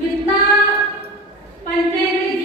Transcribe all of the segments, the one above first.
इतना पंचायत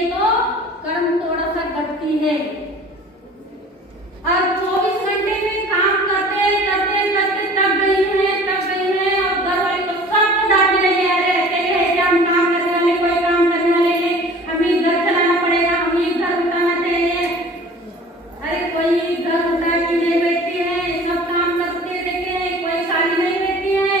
घर उठा के नहीं बैठती है, सब काम करते रहते हैं, कोई खाली नहीं बैठती है।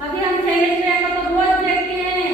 अभी हम शैलेश को तो रोज देखते हैं,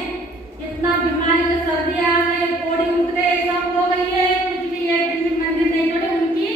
इतना बीमारी में सर्दी आ गई, बॉडी उतरे सब हो गई है, कुछ भी एक दिन मंदिर नहीं छोड़े, उनकी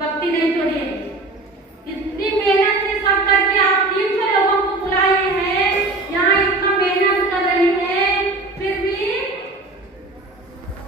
भक्ति नहीं छोड़ी है। इतनी मेहनत से सब करके आप 300 लोगों को बुलाए हैं, यहाँ इतना मेहनत कर रही है, फिर भी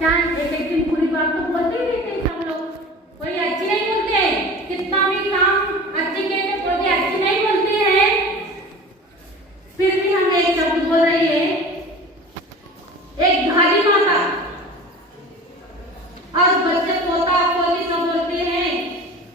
क्या एक दिन पूरी बात तो बोलते ही रहते सब लोग, कोई अच्छी नहीं बोलते, कितना भी काम अच्छी कहते कोई अच्छी नहीं बोलते हैं, फिर भी हम एक शब्द बोल रही है। एक धारी माता और बच्चे पोता पोती सब बोलते हैं,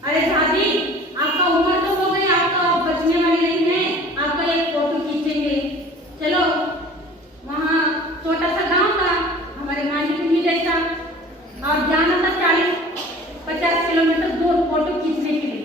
अरे दादी आपका उम्र तो हो गई, आप तो अब बचने वाली नहीं है, आपका एक फोटो खींचेंगे। चलो वहाँ छोटा सा गांव था हमारे मांझी जैसा, और जाना था 40-50 किलोमीटर दूर फोटो खींचने के लिए,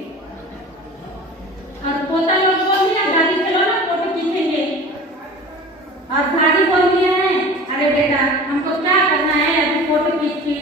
और पोता लोग बोल दिया दादी चलो ना फोटो खींचेंगे, और दादी बोल दिया है अरे बेटा हमको क्या करना है अभी फोटो खींच के,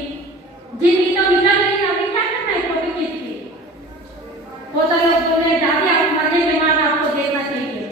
जिंदगी तो निकल गई, अभी क्या करना है फोटो खींच के। पोता लोग बोले दादी आप मरने के बाद आपको देखना चाहिए,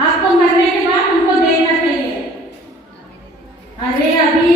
आपको मरने के बाद हमको देखना चाहिए। अरे अभी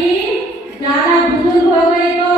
ज्यादा बुजुर्ग हो गए तो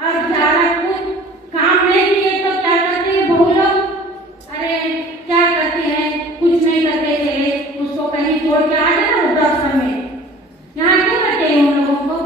और ज्यादा कुछ काम नहीं किए तो क्या करते हैं बहू लोग, अरे क्या करते हैं कुछ नहीं करते थे, उसको कहीं छोड़ के आ जाना वृद्धाश्रम में, यहाँ क्यों करते हैं उन लोगों को,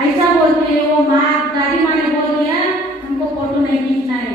ऐसा बोलते हैं। वो माँ दादी माँ ने बोल दिया हमको फोटो नहीं खींचना है,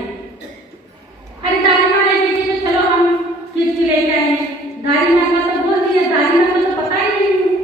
अरे दादी माँ ने खींची तो चलो हम खींच के ले जाए, दादी माँ का तो बोल दिया, दादी माँ को तो पता ही नहीं,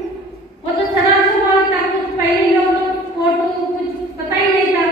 वो तो सरल स्वभाव था, कुछ पहले लोग तो फोटो कुछ पता ही नहीं था,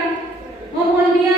वो बोल दिया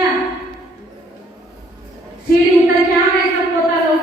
सीढ़ी उतर के आ गए सब पोता लोग,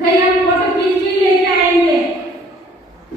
गए हम फोटो खींच के लेके आएंगे,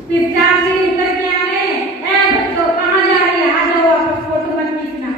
फिर 4 सीढ़ी उतर के आ गए, ए बच्चों कहाँ जा रही है, आ जाओ वापस फोटो मत खींचना।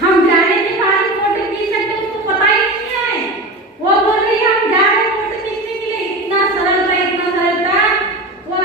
हम जाने के बाद फोटो खींच सकते उसको पता ही नहीं है, वो बोल रही है हम जा रहे फोटो खींचने के लिए, इतना सरल था वो,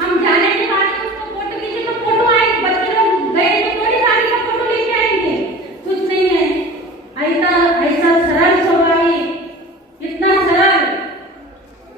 हम जाने के बाद उसको फोटो खींचे तो फोटो आए, बच्चे लोग गए तो थोड़ी सारी का फोटो लेके आएंगे, कुछ नहीं है, ऐसा सरल स्वभाव, इतना सरल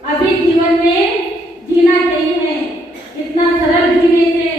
अभी जीवन में जीना चाहिए, इतना सरल जीने से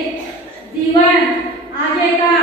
जीवन आगे का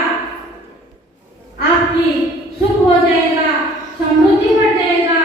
आपकी सुख हो जाएगा, समृद्धि बढ़ जाएगा।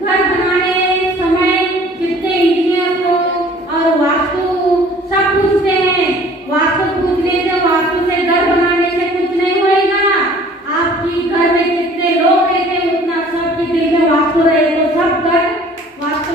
घर बनाने समय कितने इंजीनियर को और वास्तु सब पूछते हैं, वास्तु पूछने से वास्तु से घर बनाने से कुछ नहीं होएगा, आपकी घर में कितने लोग रहते हैं उतना सबके दिल में वास्तु रहे तो सब घर वास्तु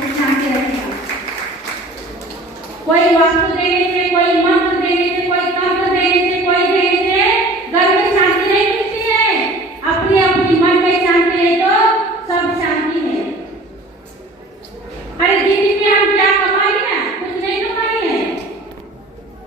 की शांति रहेगा। कोई वास्तु देने से, कोई मंत्र देने से, कोई तंत्र देने से, कोई देने से घर में शांति नहीं मिलती है, अपनी अपनी मन में शांति है तो सब शांति है। अरे जिंदगी में हम क्या कमाई है, कुछ नहीं कमाई है,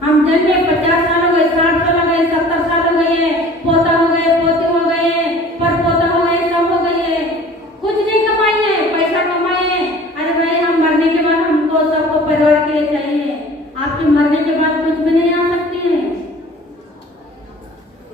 हम जन्मे 50 साल हो गए, 60 साल हो गए, 70 साल हो गए, पोता हो गए, पोती हो गए, परपोता हो गए, सब हो गए, कुछ नहीं कमाई है, पैसा कमाए है। अरे भाई हम मरने के बाद हमको सबको परिवार के लिए चाहिए, आपके मरने के बाद कुछ भी नहीं आ सकती है,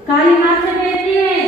काली माँ से रहती है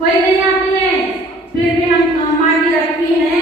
कोई नहीं आती है, फिर भी हम मांगी रखती है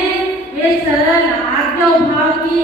ये सरल आज्ञा भाव की,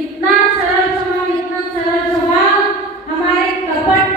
इतना सरल स्वभाव, इतना सरल स्वभाव, हमारे कपट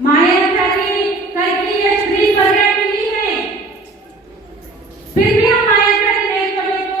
मायाचारी करके ये स्त्री प्रज्ञा मिली है, फिर भी हम मायाचारी नहीं छोड़े तो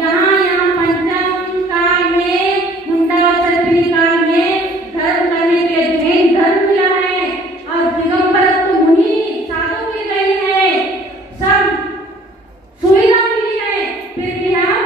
यहाँ पंचम काल में, मुंडावसर्पिणी काल में धर्म करने के जैन धर्म मिला है, और दिगंबरत्व मुनि साधु मिल गई है, सब सुविधा मिली है, फिर भी हम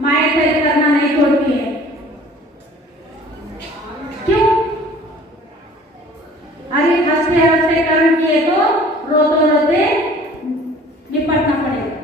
मायाचारी करना नहीं छोड़ती है, क्यों? अरे हंसते कर्म किए तो रोते रोते निपटना पड़ेगा,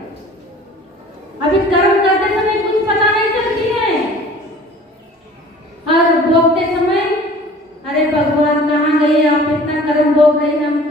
अभी कर्म करते समय कुछ पता नहीं चलती है, और भोगते समय अरे भगवान कहाँ गए, आप इतना कर्म भोग रहे हैं, हम